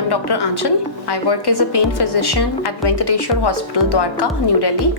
I'm Dr. Anchal. I work as a pain physician at Venkateshwar Hospital, Dwarka, New Delhi.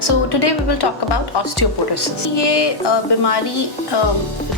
So today we will talk about osteoporosis. ये बीमारी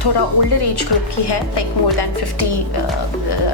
थोड़ा older age group की है, like more than 50,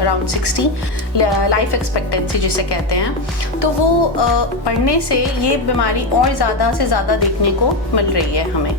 around 60 life expectancy जिसे कहते हैं. तो वो पढ़ने से ये बीमारी और ज़्यादा से ज़्यादा देखने को मिल रही है हमें.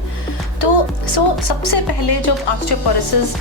तो सबसे पहले जब ऑस्टियोपोरोसिस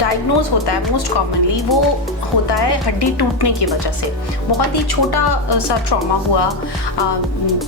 डायग्नोज होता है मोस्ट कॉमनली वो होता है हड्डी टूटने की वजह से. बहुत ही छोटा सा ट्रॉमा हुआ,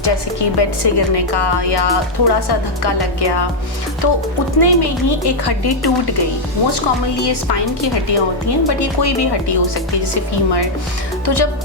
जैसे कि बेड से गिरने का या थोड़ा सा धक्का लग गया, तो उतने में ही एक हड्डी टूट गई. मोस्ट कॉमनली ये स्पाइन की हड्डियाँ होती हैं, बट ये कोई भी हड्डी हो सकती है जैसे फीमर. तो जब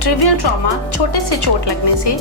ट्रिवियल ट्रॉमा, छोटे से चोट लगने से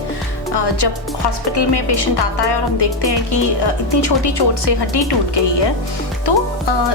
जब हॉस्पिटल में पेशेंट आता है और हम देखते हैं कि इतनी छोटी चोट से हड्डी टूट गई है, तो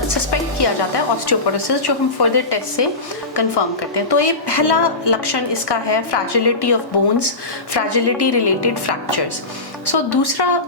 सस्पेक्ट किया जाता है ऑस्टियोपोरोसिस, जो हम फर्दर टेस्ट से कंफर्म करते हैं. तो ये पहला लक्षण इसका है फ्रैजिलिटी ऑफ बोन्स, फ्रैजिलिटी रिलेटेड फ्रैक्चर्स. दूसरा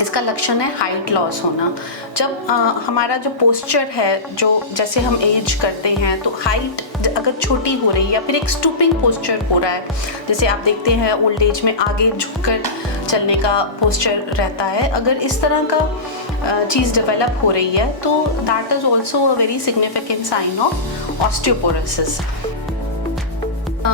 इसका लक्षण है हाइट लॉस होना. जब हमारा जो पोस्चर है, जो जैसे हम एज करते हैं, तो हाइट अगर छोटी हो रही है या फिर एक स्टूपिंग पोस्चर हो रहा है, जैसे आप देखते हैं ओल्ड एज में आगे झुककर चलने का पोस्चर रहता है, अगर इस तरह का चीज़ डेवलप हो रही है तो that is also a very significant sign of osteoporosis.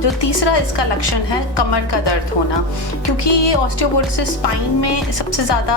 जो तीसरा इसका लक्षण है कमर का दर्द होना, क्योंकि ये ऑस्टियोपोरोसिस स्पाइन में सबसे ज़्यादा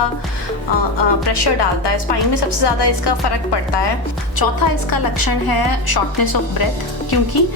प्रेशर डालता है, स्पाइन में सबसे ज़्यादा इसका फ़र्क पड़ता है. चौथा इसका लक्षण है शॉर्टनेस ऑफ ब्रेथ, क्योंकि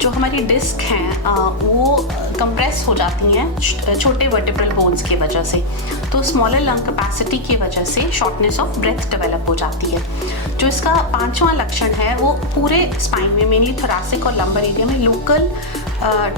जो हमारी डिस्क हैं वो कंप्रेस हो जाती हैं छोटे वर्टिब्रल बोन्स की वजह से. तो स्मॉलर लंग कैपेसिटी की वजह से शॉर्टनेस ऑफ ब्रेथ डेवलप हो जाती है. जो इसका पांचवा लक्षण है वो पूरे स्पाइन में, मेनली थोरैसिक और लंबर एरिया में लोकल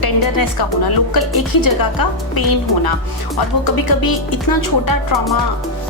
टेंडरनेस का होना, लोकल एक ही जगह का पेन होना. और वो कभी कभी इतना छोटा ट्रॉमा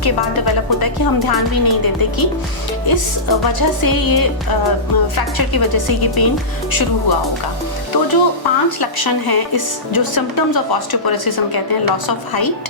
के बाद डेवलप होता है कि हम ध्यान भी नहीं देते कि इस वजह से ये फ्रैक्चर की वजह से ये पेन शुरू हुआ होगा. तो जो 5 लक्षण हैं, इस जो सिम्टम्स ऑफ ऑस्टियोपोरोसिस हम कहते हैं, loss of height,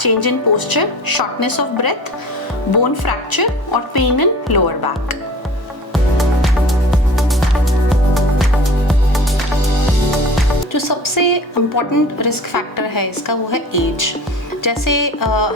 change in posture, shortness of breath, bone fracture और पेन इन लोअर बैक. जो सबसे इम्पॉर्टेंट रिस्क फैक्टर है इसका वो है एज. जैसे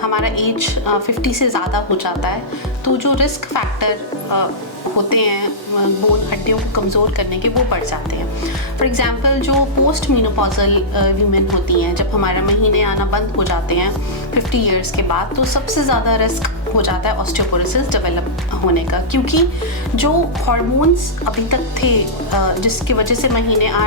हमारा एज 50 से ज़्यादा हो जाता है तो जो रिस्क फैक्टर होते हैं बोन हड्डियों को कमज़ोर करने के, वो बढ़ जाते हैं. फॉर एग्जांपल जो पोस्ट मीनोपॉजल वीमेन होती हैं, जब हमारा महीने आना बंद हो जाते हैं 50 ईयर्स के बाद, तो सबसे ज़्यादा रिस्क हो जाता है ऑस्टियोपोरोसिस डेवलप होने का, क्योंकि जो हार्मोन्स अभी तक थे जिसकी वजह से महीने आ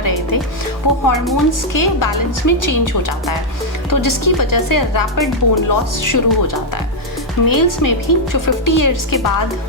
रहे थे, वो हार्मोन्स के बैलेंस में चेंज हो जाता है, तो जिसकी वजह से रैपिड बोन लॉस शुरू हो जाता है. मेल्स में भी जो 50 ईयर्स के बाद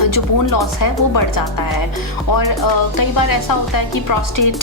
जो बोन लॉस है वो बढ़ जाता है. और कई बार ऐसा होता है कि प्रोस्टेट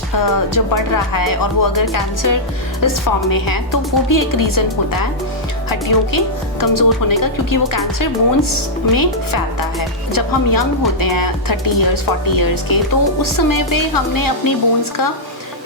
जब बढ़ रहा है और वो अगर कैंसर इस फॉर्म में है, तो वो भी एक रीज़न होता है हड्डियों के कमज़ोर होने का, क्योंकि वो कैंसर बोन्स में फैलता है. जब हम यंग होते हैं 30 ईयर्स 40 ईयर्स के, तो उस समय पे हमने अपनी बोन्स का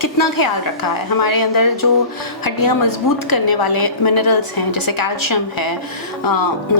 कितना ख्याल रखा है. हमारे अंदर जो हड्डियाँ मजबूत करने वाले मिनरल्स हैं, जैसे कैल्शियम है,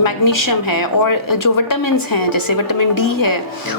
मैग्नीशियम है, और जो विटामिन्स हैं जैसे विटामिन डी है,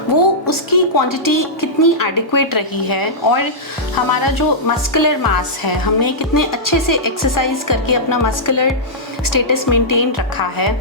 वो उसकी क्वांटिटी कितनी एडिक्वेट रही है, और हमारा जो मस्कुलर मास है, हमने कितने अच्छे से एक्सरसाइज करके अपना मस्कुलर स्टेटस मेंटेन रखा है,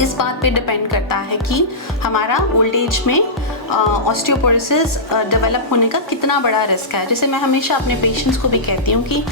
इस बात पे डिपेंड करता है कि हमारा ओल्ड एज में ऑस्टियोपोरोसिस डेवलप होने का कितना बड़ा रिस्क है. जैसे मैं हमेशा अपने पेशेंट्स को भी कहती हूँ कि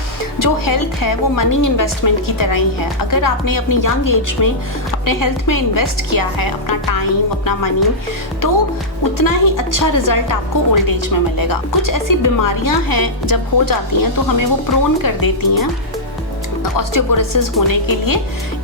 जो हेल्थ है वो मनी इन्वेस्टमेंट की तरह ही है. अगर आपने अपनी यंग एज में अपने हेल्थ में इन्वेस्ट किया है अपना टाइम, अपना मनी, तो उतना ही अच्छा रिजल्ट आपको ओल्ड एज में मिलेगा. कुछ ऐसी बीमारियाँ हैं जब हो जाती हैं तो हमें वो प्रोन कर देती हैं ऑस्टियोपोरोसिस होने के लिए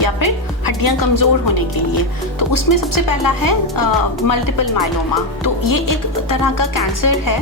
या फिर हड्डियां कमज़ोर होने के लिए. तो उसमें सबसे पहला है मल्टीपल माइलोमा. तो ये एक तरह का कैंसर है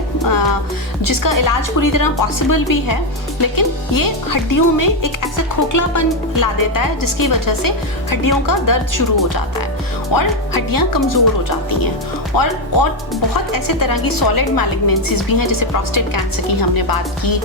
जिसका इलाज पूरी तरह पॉसिबल भी है, लेकिन ये हड्डियों में एक ऐसा खोखलापन ला देता है जिसकी वजह से हड्डियों का दर्द शुरू हो जाता है और हड्डियां कमज़ोर हो जाती हैं. और बहुत ऐसे तरह की सॉलिड मैलिग्नेंसीज भी हैं, जैसे प्रोस्टेट कैंसर की हमने बात की,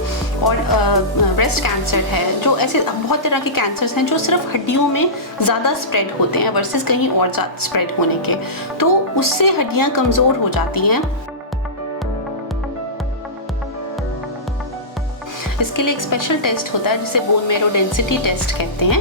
और ब्रेस्ट कैंसर है. जो ऐसे बहुत तरह के कैंसर्स हैं जो सिर्फ हड्डियों में ज़्यादा स्प्रेड होते हैं वर्सेस कहीं और ज़्यादा स्प्रेड होने के, तो उससे हड्डियां कमज़ोर हो जाती हैं. इसके लिए एक स्पेशल टेस्ट होता है जिसे बोन मैरो डेंसिटी टेस्ट कहते हैं।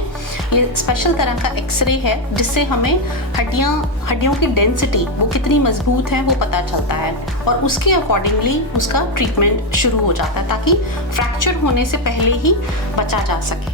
ये स्पेशल तरह का एक्सरे है जिससे हमें हड्डियों की डेंसिटी वो कितनी मजबूत है वो पता चलता है और उसके अकॉर्डिंगली उसका ट्रीटमेंट शुरू हो जाता है ताकि फ्रैक्चर होने से पहले ही बचा जा सके।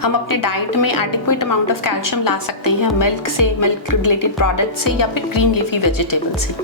हम अपने डाइट में एडिक्वेट अमाउंट ऑफ कैल्शियम ला सकते हैं मिल्क से, मिल्क रिलेटेड प्रोडक्ट से या फिर ग्रीन लीफी वेजिटेबल से।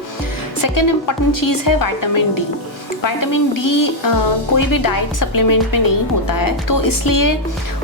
सेकेंड इम्पॉर्टेंट चीज़ है विटामिन डी। विटामिन डी कोई भी डाइट सप्लीमेंट में नहीं होता है, तो इसलिए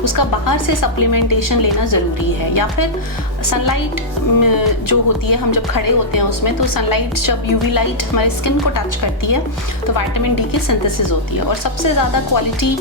उसका बाहर से सप्लीमेंटेशन लेना ज़रूरी है या फिर सनलाइट जो होती है, हम जब खड़े होते हैं उसमें, तो सनलाइट जब यूवी लाइट हमारी स्किन को टच करती है तो विटामिन डी की सिंथेसिस होती है और सबसे ज़्यादा क्वालिटी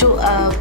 जो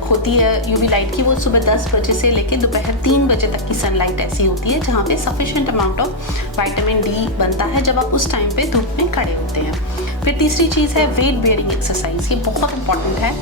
होती है यूवी लाइट की वो सुबह 10 बजे से लेकर दोपहर 3 बजे तक की सनलाइट ऐसी होती है जहाँ पे sufficient amount of vitamin D बनता है जब आप उस टाइम पे धूप में खड़े होते हैं। फिर तीसरी चीज़ है वेट बेयरिंग एक्सरसाइज। ये बहुत इंपॉर्टेंट है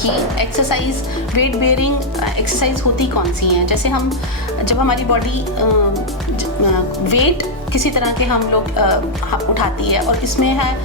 कि एक्सरसाइज, वेट बेयरिंग एक्सरसाइज होती कौन सी हैं। जैसे हम जब हमारी बॉडी वेट किसी तरह के हम लोग उठाती है और इसमें है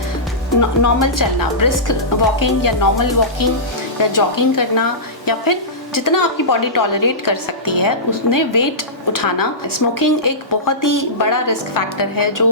नॉर्मल चलना, ब्रिस्क वॉकिंग या नॉर्मल वॉकिंग या जॉगिंग करना या फिर जितना आपकी बॉडी टॉलरेट कर सकती है उसने वेट उठाना। स्मोकिंग एक बहुत ही बड़ा रिस्क फैक्टर है जो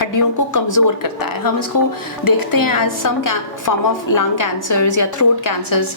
हड्डियों को कमज़ोर करता है। हम इसको देखते हैं as some form of lung cancers या थ्रोट कैंसर्स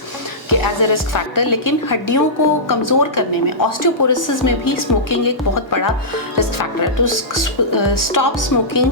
के एज अ रिस्क फैक्टर, लेकिन हड्डियों को कमज़ोर करने में, ऑस्टियोपोरोसिस में भी स्मोकिंग एक बहुत बड़ा रिस्क फैक्टर है। तो stop smoking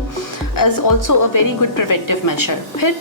is also a very good preventive measure. फिर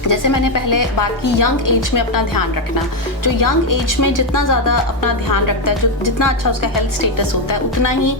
जैसे मैंने पहले बात की, यंग एज में अपना ध्यान रखना। जो यंग एज में जितना ज़्यादा अपना ध्यान रखता है, जो जितना अच्छा उसका हेल्थ स्टेटस होता है, उतना ही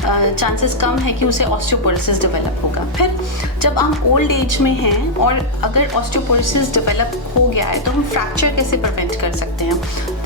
चांसेस कम है कि उसे ऑस्टियोपोरोसिस डेवलप होगा। फिर जब हम ओल्ड एज में हैं और अगर ऑस्टियोपोरोसिस डेवलप हो गया है तो हम फ्रैक्चर कैसे प्रिवेंट कर सकते हैं।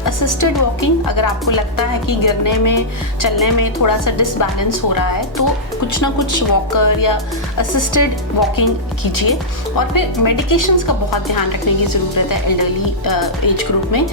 असिस्टेड वॉकिंग, अगर आपको लगता है कि गिरने में, चलने में थोड़ा सा डिसबैलेंस हो रहा है तो कुछ ना कुछ वॉकर या असिस्टेड वॉकिंग कीजिए। और फिर मेडिकेशंस का बहुत ध्यान रखने की ज़रूरत है एल्डरली एज ग्रुप में।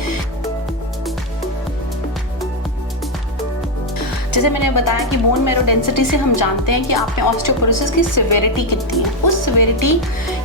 जैसे मैंने बताया कि बोन मैरो डेंसिटी से हम जानते हैं कि आप में ऑस्टियोपोरोसिस की सिवियरिटी कितनी है। उस सिवियरिटी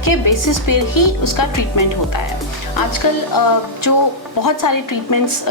के बेसिस पे ही उसका ट्रीटमेंट होता है। आजकल जो बहुत सारे ट्रीटमेंट्स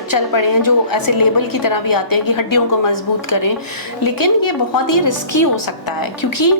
चल पड़े हैं जो ऐसे लेबल की तरह भी आते हैं कि हड्डियों को मजबूत करें, लेकिन ये बहुत ही रिस्की हो सकता है क्योंकि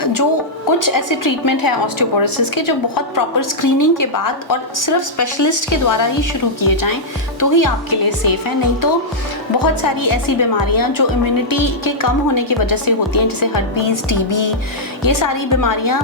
जो कुछ ऐसे ट्रीटमेंट है ऑस्टियोपोरोसिस के जो बहुत प्रॉपर स्क्रीनिंग के बाद और सिर्फ स्पेशलिस्ट के द्वारा ही शुरू किए जाएं तो ही आपके लिए सेफ़ है। नहीं तो बहुत सारी ऐसी बीमारियां जो इम्यूनिटी के कम होने की वजह से होती हैं, जैसे हर्पीज़, टीबी, ये सारी बीमारियां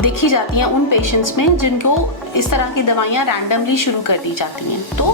देखी जाती हैं उन पेशेंट्स में जिनको इस तरह की दवाइयाँ रैंडमली शुरू कर दी जाती हैं। तो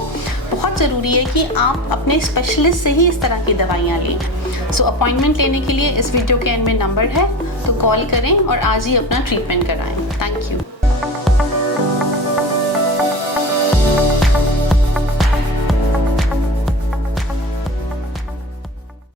बहुत ज़रूरी है कि आप अपने स्पेशलिस्ट से ही इस तरह की दवाइयाँ लें। सो अपॉइंटमेंट लेने के लिए इस वीडियो के एंड में नंबर है, तो कॉल करें और आज ही अपना ट्रीटमेंट कराएं। Thank you.